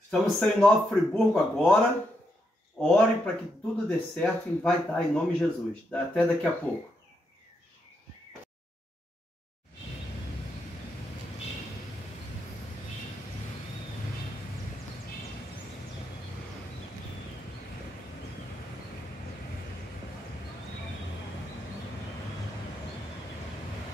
Estamos saindo em Nova Friburgo agora. Ore para que tudo dê certo e vai dar em nome de Jesus. Até daqui a pouco.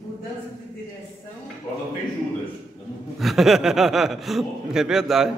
Mudança de direção. Agora não tem Judas. É verdade.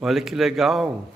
Olha que legal.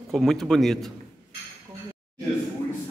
Ficou muito bonito. Jesus.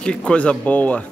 Que coisa boa.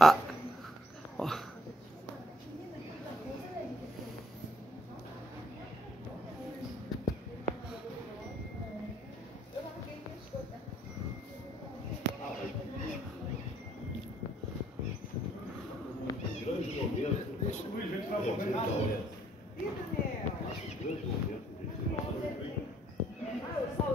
Ah. Ó.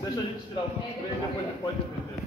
Deixa a gente tirar o trem e depois a gente pode vender.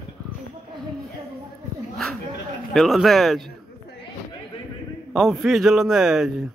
Elonede. Olha o vídeo, Elonede.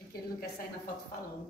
É que ele não quer sair na foto falando.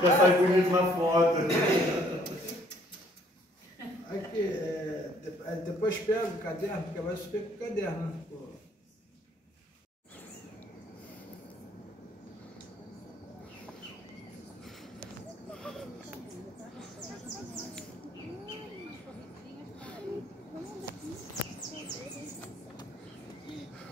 Quer sair bonito na foto. Aqui, depois pega o caderno, porque vai subir com o caderno. Né?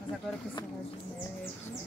Mas agora com esse negócio de médico.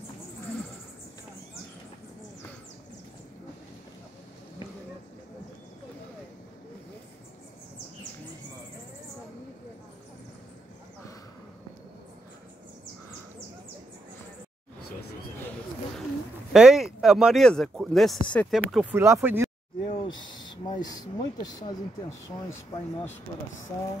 Ei, Marisa, nesse setembro que eu fui lá foi nisso. Deus, mas muitas são as intenções, Pai, em nosso coração.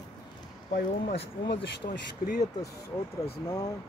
Pai, umas estão escritas, outras não.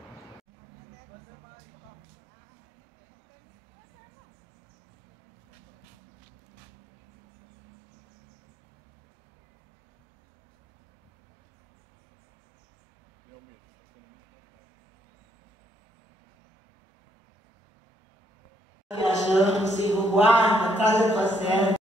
Viajando, Senhor, guarda, traz a tua serva.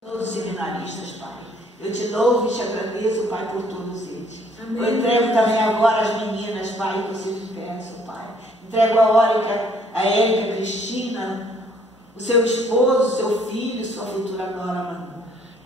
Todos os seminaristas, Pai. Eu te louvo e te agradeço, Pai, por todos eles. Amém. Eu entrego também agora as meninas, Pai, que vocês me peçam, Pai. Entrego a Érica, a Cristina, o seu esposo, o seu filho, sua futura nora.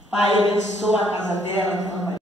Pai, abençoa a casa dela, que ela vai.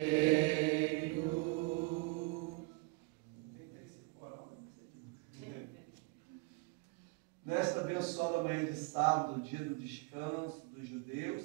Nesta abençoada manhã de sábado, dia do descanso dos judeus,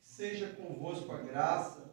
seja convosco a graça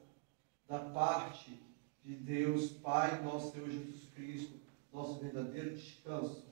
da parte de Deus, Pai, nosso Senhor Jesus Cristo, nosso verdadeiro descanso.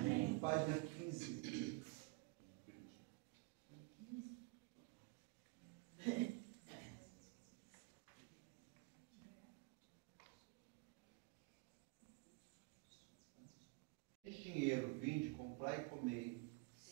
Amém. Página 15. Dinheiro, vinde, comprai e comei.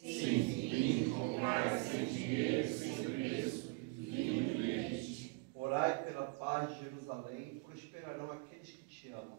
Sim, vinde, comprai sem dinheiro, sem preço, vinho e leite. Orai pela paz de Jerusalém, prosperarão aqueles que te amam.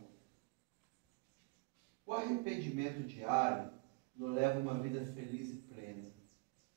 O arrependimento diário nos leva a uma vida feliz e plena.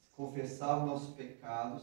Se confessar os nossos pecados,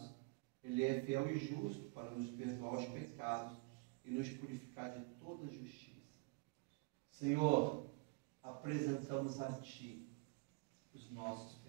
Ele é fiel e justo para nos perdoar os pecados e nos purificar de toda justiça. Senhor, apresentamos a Ti os nossos pecados.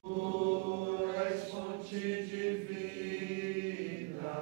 Tu és fonte de vida,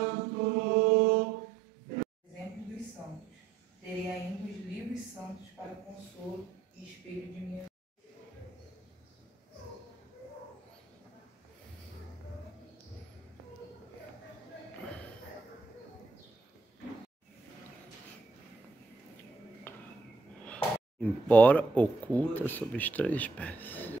embora oculta sob os 3 pés.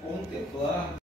Contemplar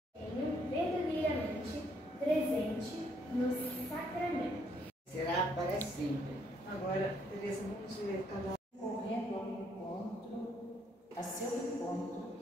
Verdadeiramente presente no sacramento. Será para sempre. Agora, Teresa, vamos ver cada um correndo ao encontro, a seu encontro,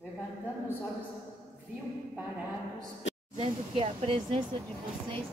levantando os olhos, viu parados, Dizendo que a presença de vocês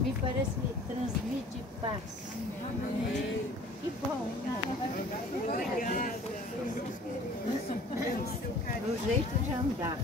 me parece que transmite paz. Amém. Que bom, obrigada. No jeito de andar.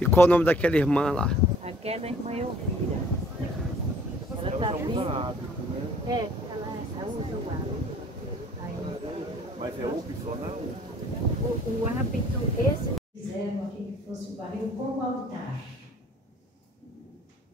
E qual o nome daquela irmã lá? Aquela irmã Elvira. Ela está vindo. Ela usa o hábito. Mas é opcional? O hábito, esse. Fizeram aqui que fosse o barril como altar.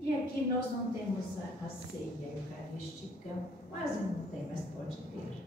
E aqui nós não temos a ceia eucarística, quase não tem, mas pode ter.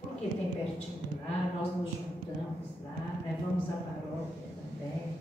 Porque tem pertinho lá, nós nos juntamos lá, né? Vamos à paróquia também.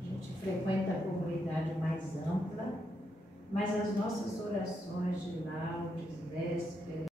A gente frequenta a comunidade mais ampla, mas as nossas orações de laudes, vésperas,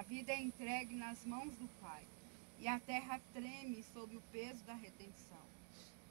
A vida é entregue nas mãos do Pai, e a terra treme sob o peso da redenção.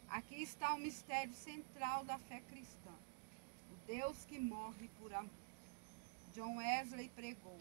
Aqui está o mistério central da fé cristã, o Deus que morre por amor. John Wesley pregou: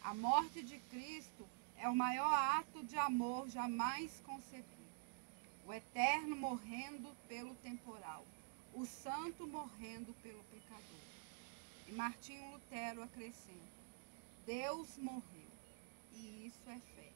a morte de Cristo é o maior ato de amor jamais concebido. O eterno morrendo pelo temporal, o santo morrendo pelo pecador. E Martinho Lutero acrescenta: Deus morreu. E isso é fé.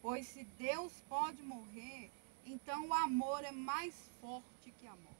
Pois se Deus pode morrer, então o amor é mais forte que a morte.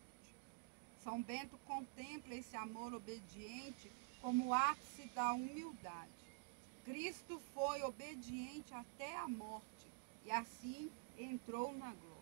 São Bento contempla esse amor obediente como o ápice da humildade. Cristo foi obediente até a morte e assim entrou na glória.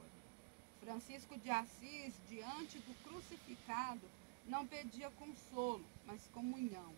Francisco de Assis, diante do crucificado, não pedia consolo, mas comunhão.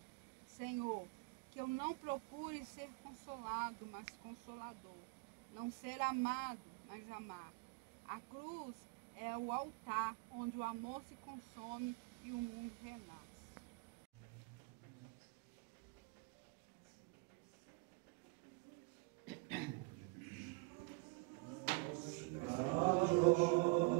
Senhor, que eu não procure ser consolado, mas consolador. Não ser amado, mas amar. A cruz é o altar onde o amor se consome e o mundo renasce.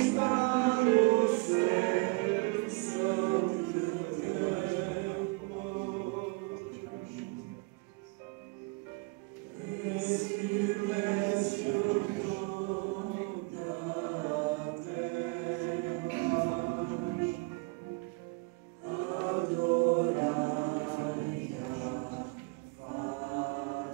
Está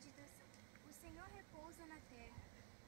Meditação. O Senhor repousa na terra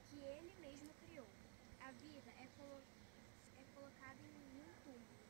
que Ele mesmo criou. A vida é colocada em um túmulo,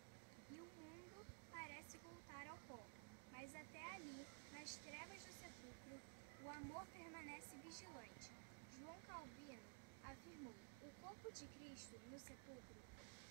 e o mundo parece voltar ao pó. Mas até ali, nas trevas do sepulcro, o amor permanece vigilante. João Calvino afirmou: o corpo de Cristo no sepulcro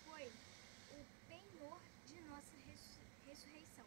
foi o penhor de nossa ressurreição,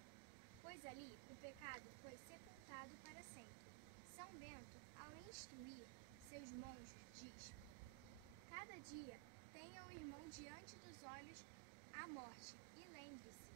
pois ali o pecado foi sepultado para sempre. São Bento, ao instruir seus monjos, diz: cada dia tenha o irmão diante dos olhos a morte, e lembre-se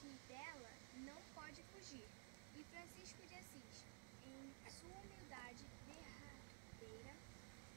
que dela não pode fugir. E Francisco de Assis, em sua humildade derradeira,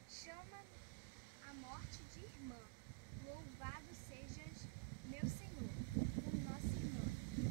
chama a morte de irmã. Louvado sejas, meu Senhor, por nossa irmã,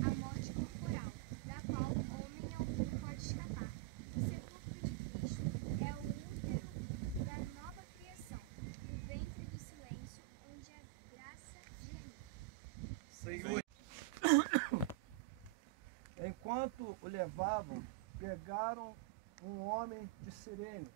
a morte corporal, da qual homem algum pode escapar. O sepulcro de Cristo é o útero da nova criação, o ventre do silêncio, onde a graça germina. Senhor. Enquanto o levavam, pegaram um homem de Cirene,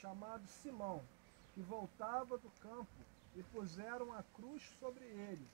chamado Simão, que voltava do campo, e puseram a cruz sobre ele,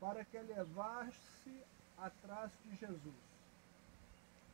para que levasse atrás de Jesus.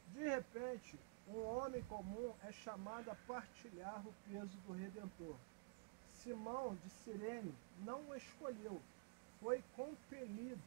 De repente, um homem comum é chamado a partilhar o peso do Redentor. Simão de Cirene não o escolheu, foi compelido,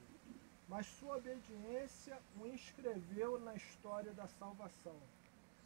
mas sua obediência o inscreveu na história da salvação.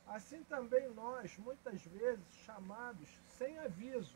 Assim também nós, muitas vezes, chamados sem aviso,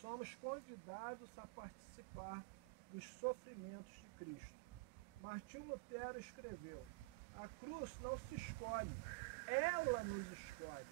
somos convidados a participar dos sofrimentos de Cristo. Martim Lutero escreveu: a cruz não se escolhe, ela nos escolhe.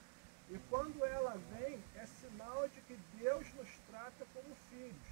E quando ela vem, é sinal de que Deus nos trata como filhos.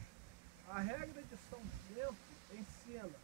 A regra de São Bento ensina: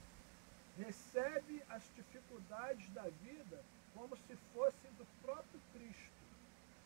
recebe as dificuldades da vida como se fossem do próprio Cristo.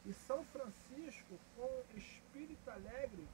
E São Francisco, com espírito alegre,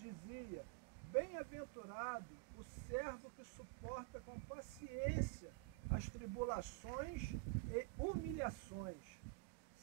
dizia: bem-aventurado o servo que suporta com paciência as tribulações e humilhações.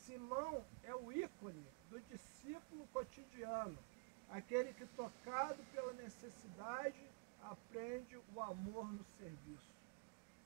Simão é o ícone do discípulo cotidiano, aquele que, tocado pela necessidade, aprende o amor no serviço.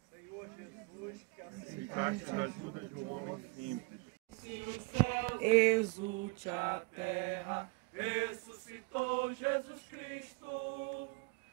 Senhor Jesus, que aceitaste a ajuda de um homem simples. Se o céu exulte a terra, ressuscitou Jesus Cristo.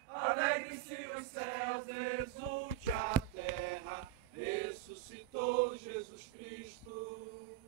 Alegre-se os céus, exulte a terra, ressuscitou Jesus Cristo.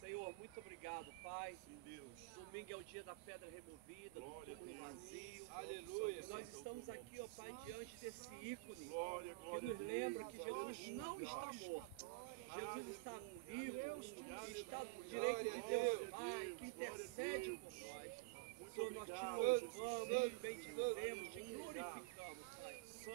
Senhor, muito obrigado, Pai. Sim, Deus. Domingo é o dia da pedra removida, do túmulo vazio. Aleluia. Nós estamos aqui, ó Pai, diante desse ícone que nos lembra que Jesus não está morto. Jesus está vivo, está do direito de Deus Pai, que intercede por nós. Senhor, nós te louvamos, te bendizemos, te glorificamos, Pai,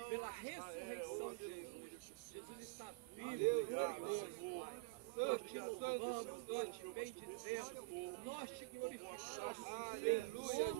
pela ressurreição de Jesus. Jesus está vivo e glorioso, Pai. Nós te louvamos, nós te bendizemos, nós te glorificamos. Aleluia,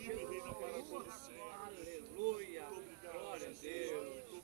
Jesus. Aleluia. Glória a Deus.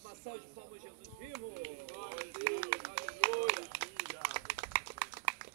Uma salva de palmas, Jesus vivo. Glória a Deus. Aleluia.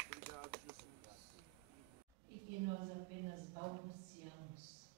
Obrigado, Jesus. E que nós apenas balbuciamos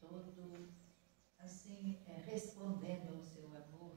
todo, assim, respondendo ao seu amor.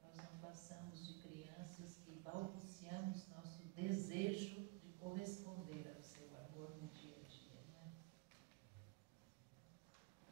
Nós não passamos de crianças que balbuciamos nosso desejo de corresponder ao seu amor no dia a dia, né?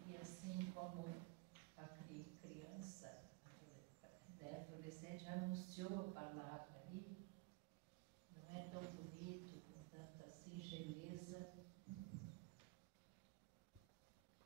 E assim como a criança, a adolescente anunciou a palavra ali, não é tão bonito, com tanta singeleza,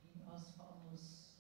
e nós fomos,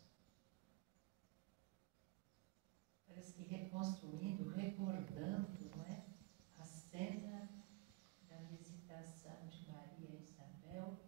parece que reconstruindo, recordando, não é? A cena da visitação de Maria e Isabel,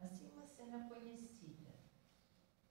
assim uma cena conhecida,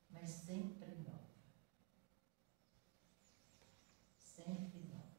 mas sempre nova. Sempre nova.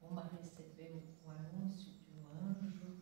Uma recebeu o anúncio de um anjo,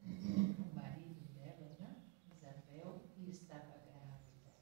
o marido dela, né? Isabel, e estava grávida.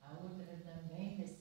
A outra também recebeu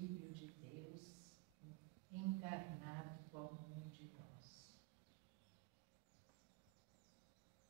Filho de Deus encarnado como um de nós.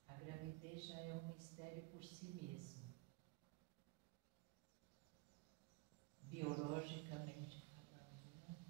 A gravidez já é um mistério por si mesmo. Biologicamente falando, né?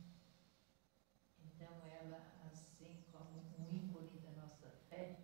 Então ela, assim como um ícone da nossa fé,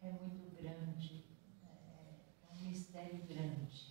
é muito grande, é um mistério grande.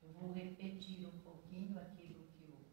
Eu vou repetir um pouquinho aquilo que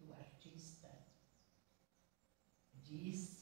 o artista disse,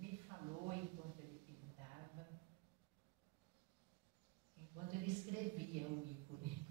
me falou enquanto ele pintava, enquanto ele escrevia o ícone.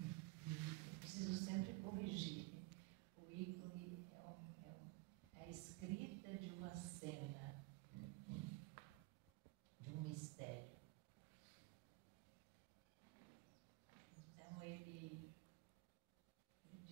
Eu preciso sempre corrigir. O ícone é a escrita de uma cena, de um mistério. Então ele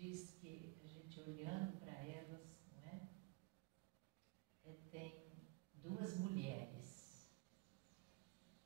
diz que a gente olhando para elas, não é? Tem duas mulheres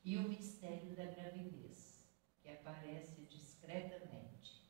e o mistério da gravidez, que aparece discretamente.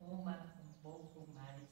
Uma um pouco mais,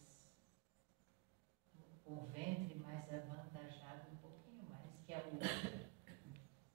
com o ventre mais avantajado, um pouquinho mais que a outra.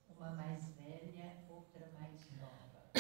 Uma mais velha, outra mais nova.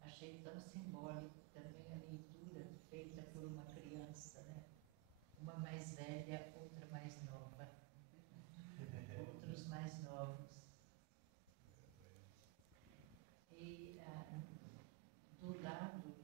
Achei tão simbólico também a leitura feita por uma criança, né? Uma mais velha, outra mais nova. Outros mais novos. E do lado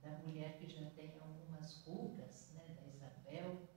da mulher que já tem algumas rugas, né, da Isabel,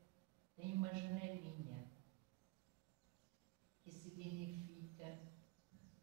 tem uma janelinha, que significa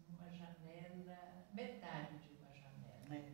uma janela, metade de uma janela,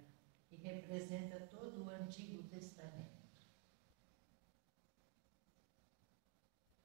e representa todo o Antigo Testamento.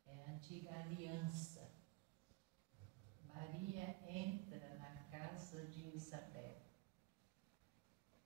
É a antiga aliança. Maria entra na casa de Isabel.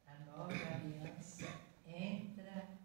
A nova aliança entra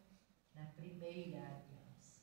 na primeira aliança.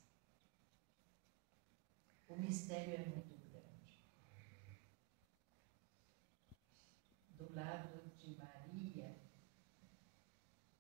O mistério é muito grande. Do lado de Maria,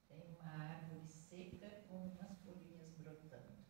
tem uma árvore seca com umas folhinhas brotando,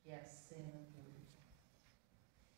que é a cena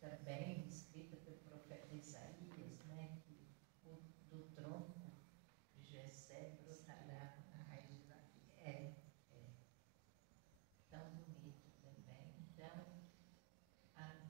também escrita pelo profeta Isaías, né, que do tronco de Jessé brotará a raiz da vida. Tão bonito também. Então, a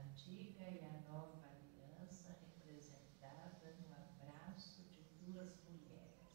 antiga e a nova aliança representada no abraço de duas mulheres.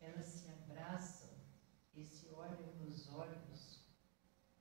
Elas se abraçam e se olham nos olhos,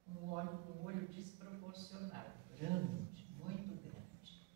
um olho desproporcional, grande, muito grande.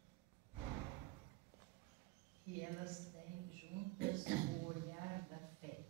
E elas têm juntas o olhar da fé.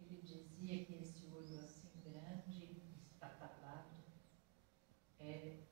Ele dizia que esse olho assim grande, espatalado, é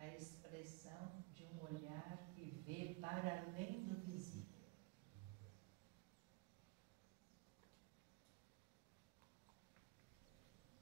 a expressão de um olhar que vê para além do visível.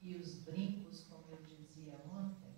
E os brincos, como eu dizia ontem,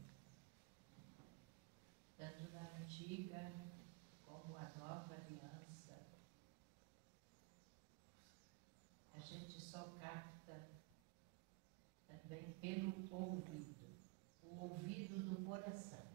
tanto na antiga como a nova aliança, a gente só capta também pelo ouvido, o ouvido do coração.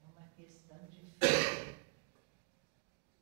É uma questão de fé,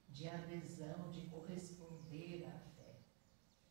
de adesão, de corresponder à fé,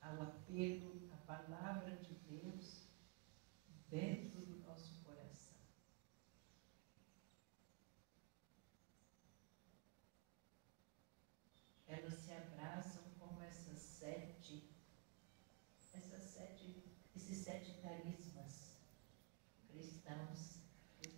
ao apelo à palavra de Deus dentro do nosso coração. Elas se abraçam como esses sete carismas cristãos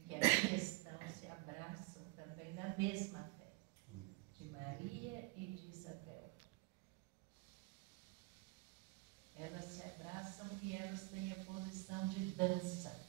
que aqui estão, se abraçam também na mesma fé, de Maria e de Isabel. Elas se abraçam e elas têm a posição de dança.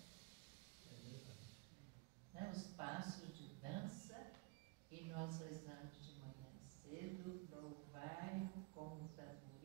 Né? Os passos de dança, e nós rezamos de manhã cedo, louvai-o com o tambor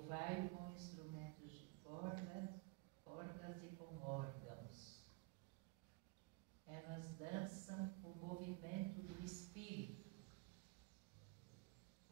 Louvai-o com instrumentos de cordas e com órgãos. Elas dançam o movimento do Espírito.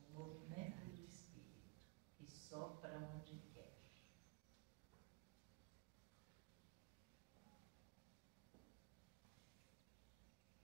O movimento do Espírito, que sopra onde quer.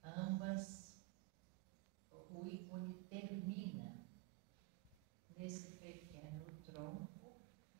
Ambas, o ícone termina nesse pequeno tronco,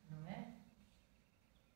não é?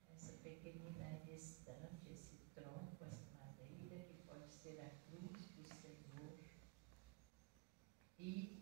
Essa pequenina estante, esse tronco, essa madeira, que pode ser a cruz do Senhor, e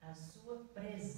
a sua presença